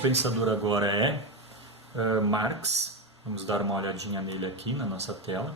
pensador agora é Marx. Vamos dar uma olhadinha nele aqui na nossa tela.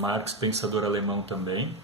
Marx, pensador alemão também,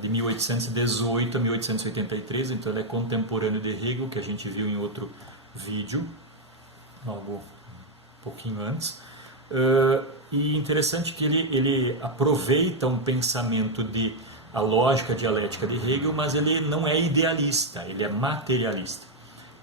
de 1818 a 1883, então ele é contemporâneo de Hegel, que a gente viu em outro vídeo, algo um pouquinho antes. E interessante que ele aproveita um pensamento a lógica dialética de Hegel, mas ele não é idealista, ele é materialista.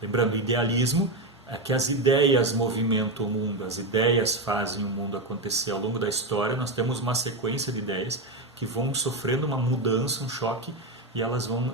Lembrando, idealismo é que as ideias movimentam o mundo, as ideias fazem o mundo acontecer. Ao longo da história nós temos uma sequência de ideias que vão sofrendo uma mudança, um choque, e elas vão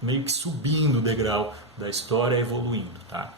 meio que subindo o degrau da história, evoluindo. Tá?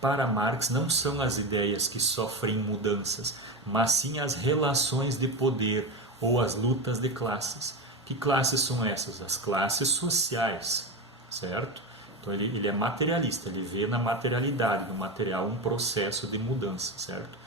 Para Marx não são as ideias que sofrem mudanças, mas sim as relações de poder ou as lutas de classes. Que classes são essas? As classes sociais, certo? Então ele é materialista, ele vê na materialidade, no material, um processo de mudança, certo?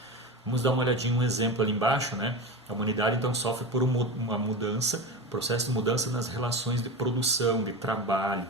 Vamos dar uma olhadinha, um exemplo ali embaixo, né? A humanidade então sofre por uma mudança, processo de mudança nas relações de produção, de trabalho.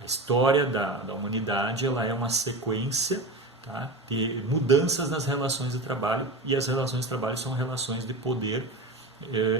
A história da humanidade ela é uma sequência, tá, de mudanças nas relações de trabalho, e as relações de trabalho são relações de poder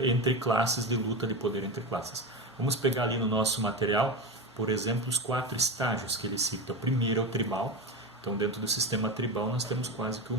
entre classes, de luta de poder entre classes. Vamos pegar ali no nosso material, por exemplo, os 4 estágios que ele cita. O primeiro é o tribal. Então, dentro do sistema tribal, nós temos quase que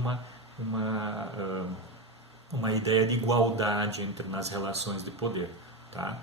uma ideia de igualdade nas relações de poder. Tá?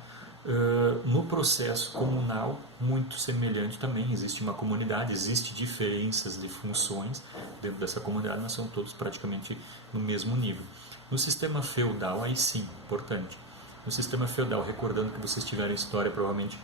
No processo comunal, muito semelhante também. Existe uma comunidade, existem diferenças de funções dentro dessa comunidade, mas são todos praticamente no mesmo nível. No sistema feudal, aí sim, importante. No sistema feudal, recordando que vocês tiveram história provavelmente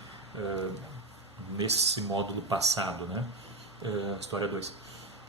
nesse módulo passado, né? História 2.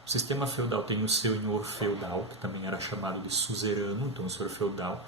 O sistema feudal tem o senhor feudal, que também era chamado de suzerano, então o senhor feudal,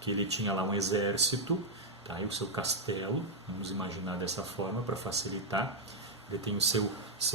que ele tinha lá um exército, tá? E o seu castelo, vamos imaginar dessa forma para facilitar. Ele tem o seu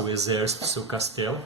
exército, seu castelo,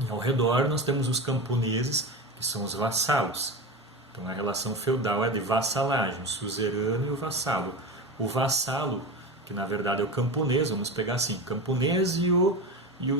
e ao redor nós temos os camponeses, que são os vassalos. Então a relação feudal é de vassalagem, o suzerano e o vassalo. O vassalo, que na verdade é o camponês, vamos pegar assim, camponês e o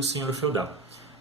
senhor feudal.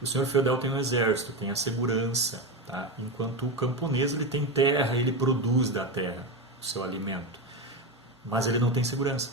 O senhor feudal tem um exército, tem a segurança, tá? Enquanto o camponês ele tem terra, ele produz da terra o seu alimento, mas ele não tem segurança.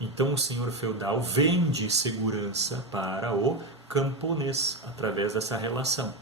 Então o senhor feudal vende segurança para o camponês através dessa relação.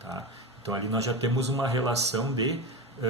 Tá? Então ali nós já temos uma relação de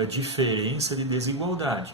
diferença, de desigualdade.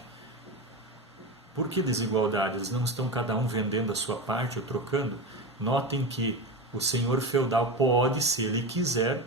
Por que desigualdade? Eles não estão cada um vendendo a sua parte ou trocando? Notem que o senhor feudal pode, se ele quiser,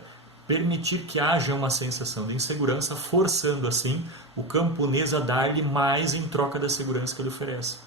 permitir que haja uma sensação de insegurança, forçando assim o camponês a dar-lhe mais em troca da segurança que ele oferece.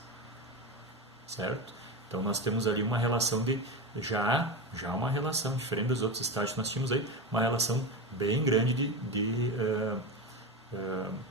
Certo? Então nós temos ali uma relação de já uma relação diferente dos outros estágios que nós tínhamos aí, uma relação bem grande de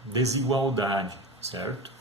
desigualdade, certo?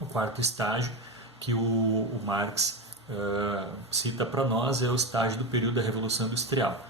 O 4º estágio que o Marx cita para nós é o estágio do período da Revolução Industrial.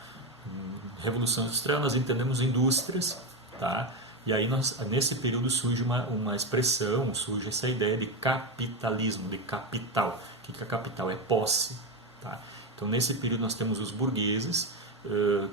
Revolução Industrial nós entendemos indústrias, tá? E aí nesse período surge uma expressão, surge essa ideia de capitalismo, de capital. O que é capital? É posse. Tá? Então nesse período nós temos os burgueses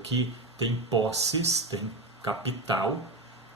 que têm posses, têm capital,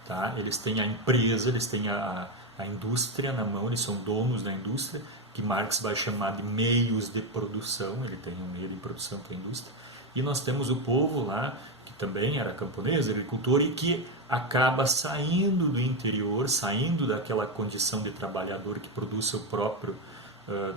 tá? Eles têm a empresa, eles têm a indústria na mão, eles são donos da indústria, que Marx vai chamar de meios de produção, ele tem um meio de produção que é a indústria. E nós temos o povo lá, que também era camponês, agricultor, e que acaba saindo do interior, saindo daquela condição de trabalhador que produz seu próprio,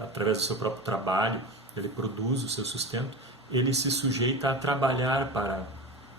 através do seu próprio trabalho, ele produz o seu sustento, ele se sujeita a trabalhar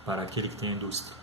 para aquele que tem a indústria.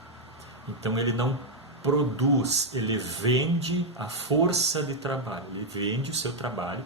Então ele não produz, ele vende a força de trabalho, ele vende o seu trabalho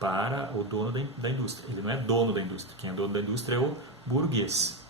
para o dono da indústria. Ele não é dono da indústria, quem é dono da indústria é o burguês.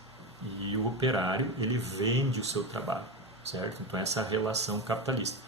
E o operário, ele vende o seu trabalho, certo? Então essa é a relação capitalista.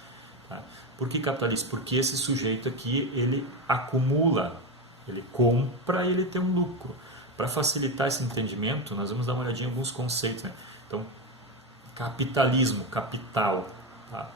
Tá? Por que capitalista? Porque esse sujeito aqui, ele acumula, ele compra e ele tem um lucro. Para facilitar esse entendimento, nós vamos dar uma olhadinha em alguns conceitos. Né? Então, capitalismo, capital, tá?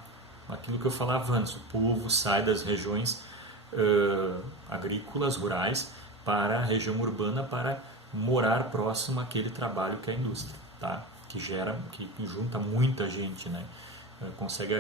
Aquilo que eu falava antes, o povo sai das regiões agrícolas, rurais, para a região urbana para morar próximo àquele trabalho que é a indústria, tá? Que junta muita gente, né? Consegue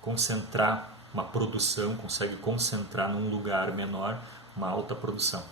concentrar uma produção, consegue concentrar num lugar menor uma alta produção.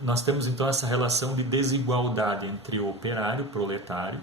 Nós temos então essa relação de desigualdade entre o operário, o proletário,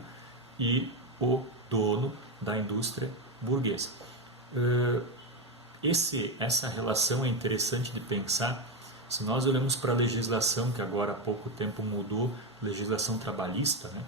e o dono da indústria burguesa. Essa relação é interessante de pensar. Se nós olhamos para a legislação, que agora há pouco tempo mudou, legislação trabalhista, né?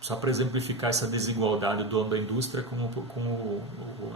Só para exemplificar essa desigualdade do dono da indústria com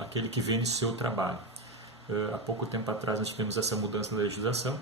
aquele que vende o seu trabalho. Há pouco tempo atrás nós tivemos essa mudança na legislação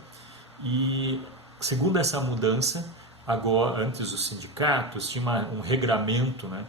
e, segundo essa mudança, agora, antes os sindicatos tinha um regramento, né?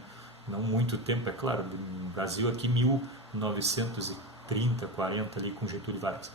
Não muito tempo, é claro, no Brasil aqui 1930, 40 ali com Getúlio Vargas.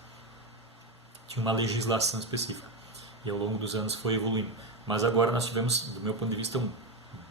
Tinha uma legislação específica e ao longo dos anos foi evoluindo. Mas agora nós tivemos, do meu ponto de vista,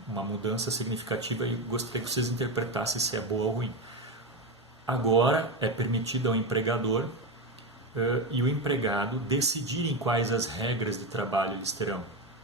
uma mudança significativa e gostaria que vocês interpretassem se é boa ou ruim. Agora é permitido ao empregador e o empregado decidirem quais as regras de trabalho eles terão,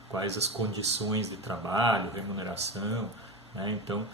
quais as condições de trabalho, remuneração, né? Então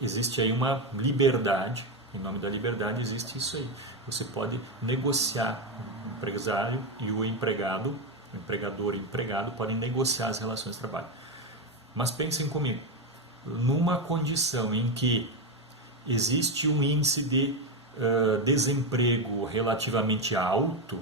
existe aí uma liberdade, em nome da liberdade existe isso aí. Você pode negociar, o empresário e o empregado, o empregador e o empregado podem negociar as relações de trabalho. Mas pensem comigo, numa condição em que existe um índice de desemprego relativamente alto,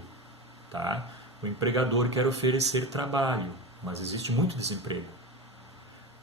tá? O empregador quer oferecer trabalho, mas existe muito desemprego.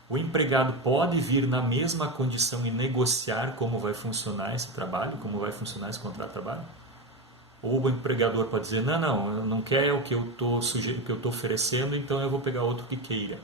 O empregado pode vir na mesma condição e negociar como vai funcionar esse trabalho, como vai funcionar esse contrato de trabalho? Ou o empregador pode dizer, não quer o que eu estou oferecendo, então eu vou pegar outro que queira.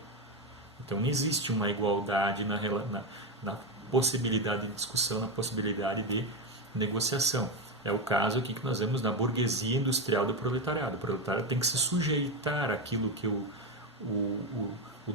Então não existe uma igualdade na possibilidade de discussão, na possibilidade de negociação. É o caso aqui que nós vemos na burguesia industrial do proletariado. O proletariado tem que se sujeitar àquilo que o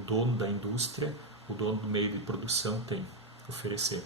dono da indústria, o dono do meio de produção tem a oferecer.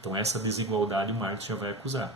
Então essa desigualdade Marx já vai acusar.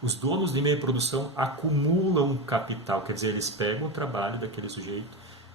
Os donos de meio de produção acumulam capital, quer dizer, eles pegam o trabalho daquele sujeito,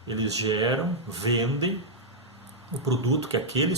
eles geram, vendem o produto que aquele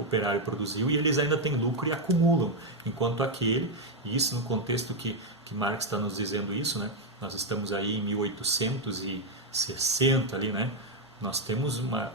operário produziu e eles ainda têm lucro e acumulam, enquanto aquele, e isso no contexto que Marx está nos dizendo isso, né? Nós estamos aí em 1860 ali, né? Nós temos uma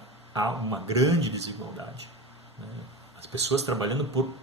grande desigualdade, né? As pessoas trabalhando por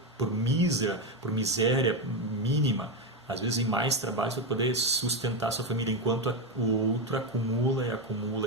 miséria mínima, às vezes em mais trabalho para poder sustentar sua família, enquanto o outro acumula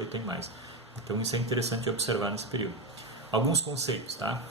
e tem mais. Então isso é interessante observar nesse período. Alguns conceitos, tá?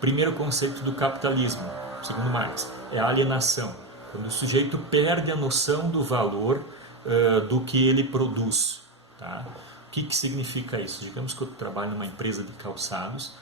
Primeiro conceito do capitalismo, segundo Marx, é a alienação. Quando o sujeito perde a noção do valor do que ele produz, tá? O que significa isso? Digamos que eu trabalho numa empresa de calçados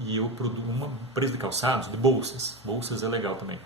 e eu produzo uma empresa de calçados, de bolsas. Bolsas é legal também.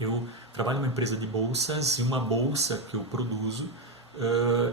Eu trabalho numa empresa de bolsas e uma bolsa que eu produzo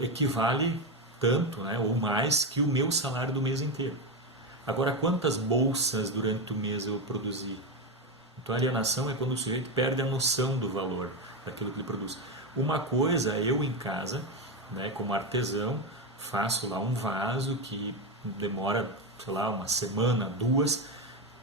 equivale tanto, né, ou mais que o meu salário do mês inteiro. Agora, quantas bolsas durante o mês eu produzi? Então, a alienação é quando o sujeito perde a noção do valor daquilo que ele produz. Uma coisa é eu em casa, né, como artesão, faço lá um vaso que demora, sei lá, uma semana, 2,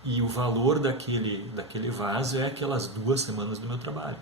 e o valor daquele vaso é aquelas 2 semanas do meu trabalho,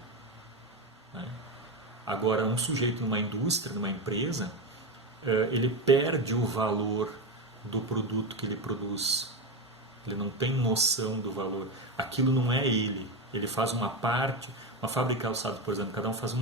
né? Agora, um sujeito numa indústria, numa empresa, ele perde o valor do produto que ele produz. Ele não tem noção do valor. Aquilo não é ele. Ele faz uma parte, uma fábrica de calçado, por exemplo, cada um faz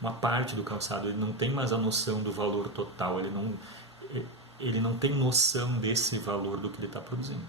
uma parte do calçado. Ele não tem mais a noção do valor total. Ele não tem noção desse valor do que ele está produzindo.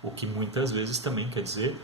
O que muitas vezes também quer dizer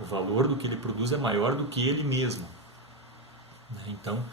o valor do que ele produz é maior do que ele mesmo. Então,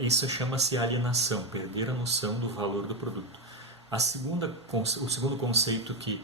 isso chama-se alienação, perder a noção do valor do produto. O segundo conceito que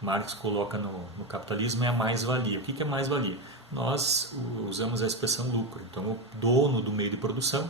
Marx coloca no capitalismo é a mais-valia. O que é mais-valia? Nós usamos a expressão lucro. Então, o dono do meio de produção,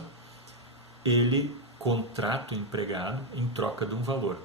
ele contrata o empregado em troca de um valor.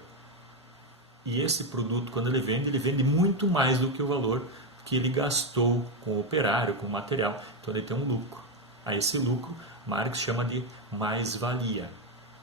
E esse produto, quando ele vende muito mais do que o valor que ele gastou com o operário, com o material. Então, ele tem um lucro. A esse lucro, Marx chama de mais-valia.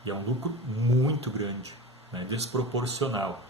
E é um lucro muito grande, né, desproporcional.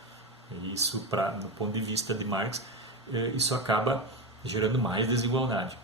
Isso, no ponto de vista de Marx, isso acaba gerando mais desigualdade.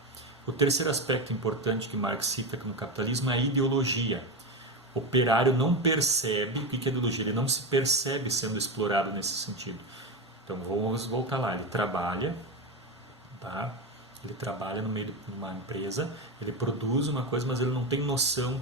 O terceiro aspecto importante que Marx cita no capitalismo é a ideologia. O operário não percebe, o que é ideologia? Ele não se percebe sendo explorado nesse sentido. Então vamos voltar lá, ele trabalha, tá? Ele trabalha no meio de uma empresa, ele produz uma coisa, mas ele não tem noção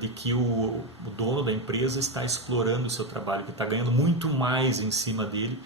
de que o dono da empresa está explorando o seu trabalho, que está ganhando muito mais em cima dele,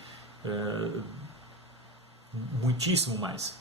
muitíssimo mais,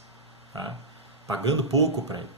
tá? Pagando pouco para ele,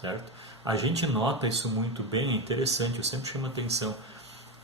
certo? A gente nota isso muito bem, é interessante, eu sempre chamo a atenção.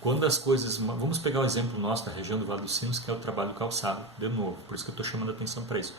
Quando as coisas... Vamos pegar o exemplo nosso da região do Vale dos Sinos, que é o trabalho do calçado, de novo, por isso que eu estou chamando a atenção para isso.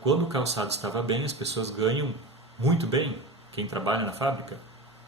Quando o calçado estava bem, as pessoas ganham muito bem. Quem trabalha na fábrica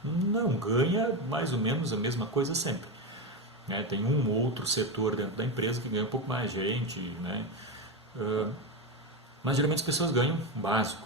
não ganha mais ou menos a mesma coisa sempre. Né? Tem um ou outro setor dentro da empresa que ganha um pouco mais gente, né? Mas geralmente as pessoas ganham o básico.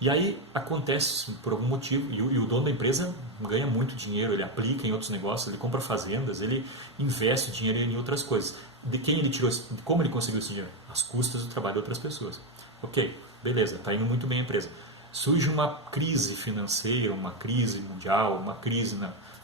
E aí acontece por algum motivo, e o dono da empresa ganha muito dinheiro, ele aplica em outros negócios, ele compra fazendas, ele investe dinheiro em outras coisas. De quem ele tirou, de como ele conseguiu esse dinheiro? Às custas do trabalho de outras pessoas. Ok, beleza, está indo muito bem a empresa. Surge uma crise financeira, uma crise mundial, uma crise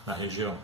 na região.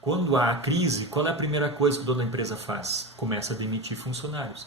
Quando há a crise, qual é a primeira coisa que o dono da empresa faz? Começa a demitir funcionários.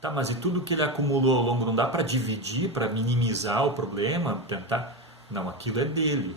Tá, mas e tudo que ele acumulou ao longo não dá para dividir, para minimizar o problema, tentar? Não, aquilo é dele.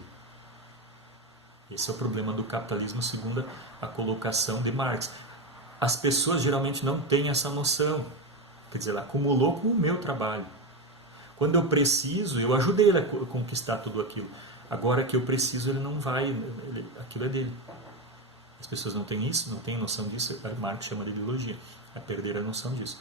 Esse é o problema do capitalismo segundo a colocação de Marx. As pessoas geralmente não têm essa noção. Quer dizer, ela acumulou com o meu trabalho. Quando eu preciso, eu ajudei ele a conquistar tudo aquilo. Agora que eu preciso, ele não vai, aquilo é dele. As pessoas não têm isso, não têm noção disso. Marx chama de ideologia, é perder a noção disso.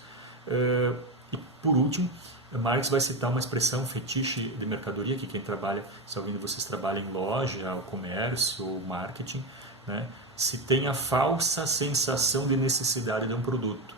E por último, Marx vai citar uma expressão fetiche de mercadoria, que quem trabalha, se alguém de vocês trabalha em loja, ou comércio, ou marketing, né, se tem a falsa sensação de necessidade de um produto.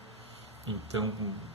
Então,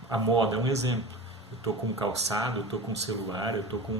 a moda é um exemplo. Eu estou com um calçado, eu estou com um celular, eu estou com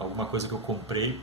alguma coisa que eu comprei.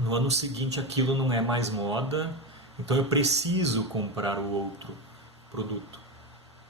No ano seguinte, aquilo não é mais moda, então eu preciso comprar o outro produto.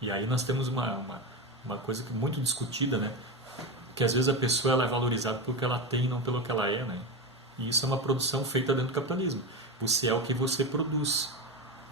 E aí nós temos uma coisa que muito discutida, né? Que às vezes a pessoa ela é valorizada pelo que ela tem, não pelo que ela é, né? E isso é uma produção feita dentro do capitalismo. Você é o que você produz,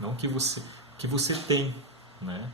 não o que você tem, né?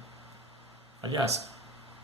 Aliás,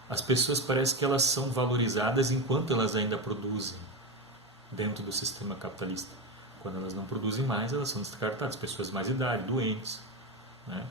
as pessoas parecem que elas são valorizadas enquanto elas ainda produzem dentro do sistema capitalista. Quando elas não produzem mais, elas são descartadas. Pessoas de mais idade, doentes, né?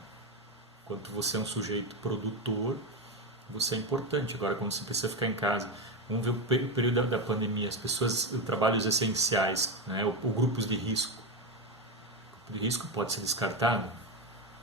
Enquanto você é um sujeito produtor, você é importante. Agora, quando você precisa ficar em casa, vamos ver o período da pandemia, as pessoas, trabalhos essenciais, né? Ou grupos de risco. O grupo de risco pode ser descartado,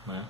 né?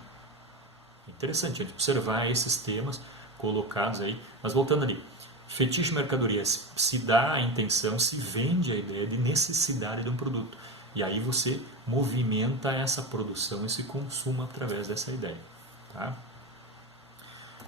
É interessante a gente observar esses temas colocados aí. Mas voltando ali, fetiche mercadoria, se dá a intenção, se vende a ideia de necessidade de um produto. E aí você movimenta essa produção, esse consumo através dessa ideia. Tá?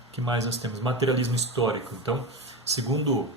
O que mais nós temos? Materialismo histórico. Então, segundo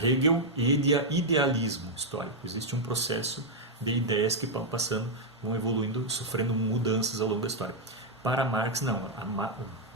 Hegel, idealismo histórico. Existe um processo de ideias que vão passando, vão evoluindo, sofrendo mudanças ao longo da história. Para Marx, não.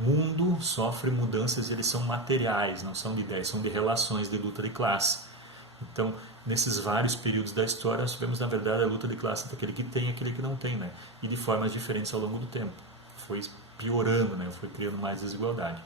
O mundo sofre mudanças e eles são materiais, não são de ideias, são de relações, de luta de classe. Então, nesses vários períodos da história, nós tivemos, na verdade, a luta de classe entre aquele que tem e aquele que não tem, né? E de formas diferentes ao longo do tempo. Foi piorando, né? Foi criando mais desigualdade.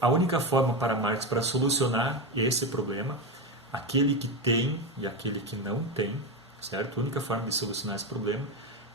A única forma para Marx para solucionar esse problema, aquele que tem e aquele que não tem, certo? A única forma de solucionar esse problema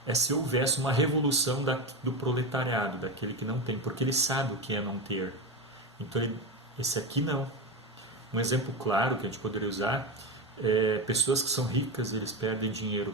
é se houvesse uma revolução do proletariado, daquele que não tem, porque ele sabe o que é não ter. Então, esse aqui não. Um exemplo claro que a gente poderia usar é pessoas que são ricas, eles perdem dinheiro.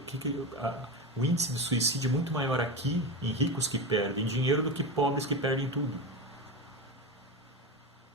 O índice de suicídio é muito maior aqui em ricos que perdem dinheiro do que pobres que perdem tudo.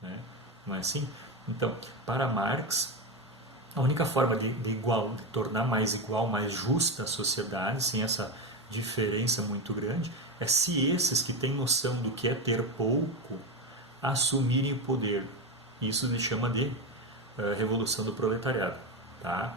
Né? Não é assim? Então, para Marx, a única forma de tornar mais igual, mais justa a sociedade, sem essa diferença muito grande, é se esses que têm noção do que é ter pouco assumirem o poder. Isso ele chama de revolução do proletariado. Tá?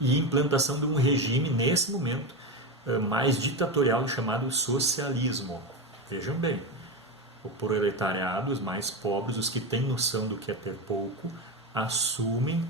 e implantação de um regime, nesse momento, mais ditatorial chamado socialismo. Vejam bem, o proletariado, os mais pobres, os que têm noção do que é ter pouco, assumem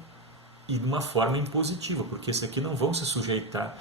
e de uma forma impositiva, porque esses aqui não vão se sujeitar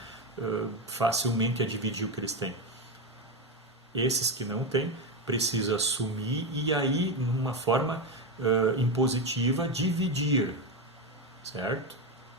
facilmente a dividir o que eles têm. Esses que não têm, precisam assumir e aí, numa forma impositiva, dividir, certo?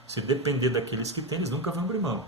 Se depender daqueles que têm, eles nunca vão abrir mão.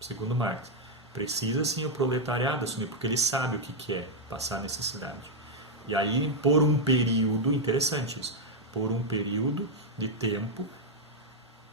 Segundo Marx, precisa sim o proletariado assumir, porque ele sabe o que é passar necessidade. E aí, por um período, interessante isso, por um período de tempo,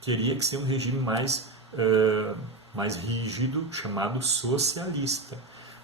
teria que ser um regime mais rígido, chamado socialista.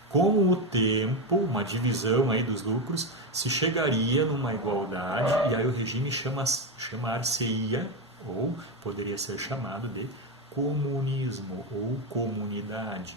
Com o tempo, uma divisão aí dos lucros, se chegaria numa igualdade, e aí o regime chamar-se-ia, ou poderia ser chamado de comunismo ou comunidade,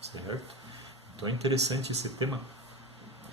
certo? Então é interessante esse tema,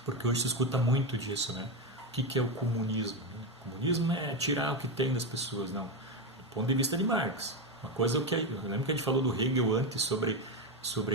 porque hoje se escuta muito disso, né? O que é o comunismo? O comunismo é tirar o que tem das pessoas, não. Do ponto de vista de Marx. Uma coisa é o que eu lembro que a gente falou do Hegel antes sobre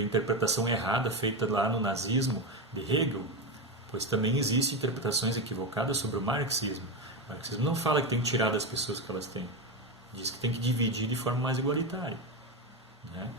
a interpretação errada feita lá no nazismo de Hegel, pois também existem interpretações equivocadas sobre o marxismo. O marxismo não fala que tem que tirar das pessoas que elas têm, diz que tem que dividir de forma mais igualitária, né?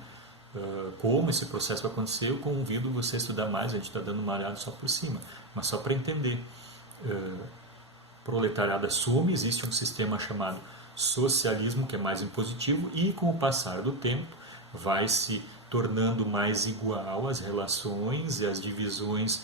Como esse processo vai acontecer, eu convido você a estudar mais, a gente está dando uma olhada só por cima, mas só para entender. Proletariado assume, existe um sistema chamado socialismo, que é mais impositivo, e com o passar do tempo vai se tornando mais igual as relações e as divisões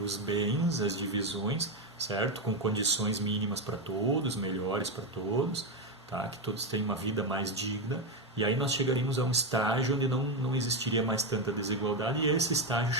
dos bens, as divisões, certo? Com condições mínimas para todos, melhores para todos, tá? Que todos tenham uma vida mais digna, e aí nós chegaríamos a um estágio onde não existiria mais tanta desigualdade, e esse estágio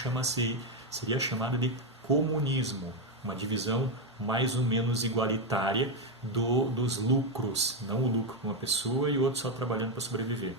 seria chamado de comunismo, uma divisão mais ou menos igualitária dos lucros, não o lucro com uma pessoa e o outro só trabalhando para sobreviver,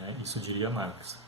né? Isso diria Marx.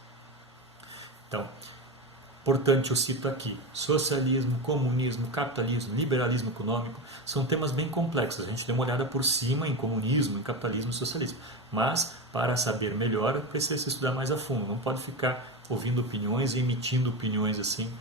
Então, portanto, eu cito aqui, socialismo, comunismo, capitalismo, liberalismo econômico, são temas bem complexos. A gente deu uma olhada por cima em comunismo, em capitalismo e socialismo. Mas, para saber melhor, precisa se estudar mais a fundo. Não pode ficar ouvindo opiniões e emitindo opiniões assim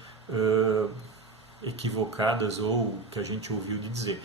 equivocadas ou que a gente ouviu de dizer.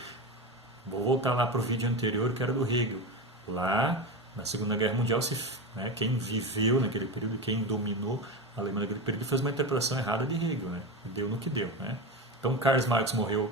Vou voltar lá para o vídeo anterior, que era do Hegel. Lá, na Segunda Guerra Mundial, quem viveu naquele período, quem dominou a Alemanha naquele período, fez uma interpretação errada de Hegel, né? Deu no que deu, né? Então, Karl Marx morreu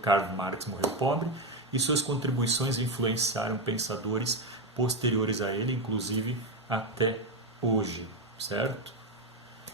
pobre, e suas contribuições influenciaram pensadores posteriores a ele, inclusive até hoje, certo?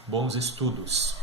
Bons estudos!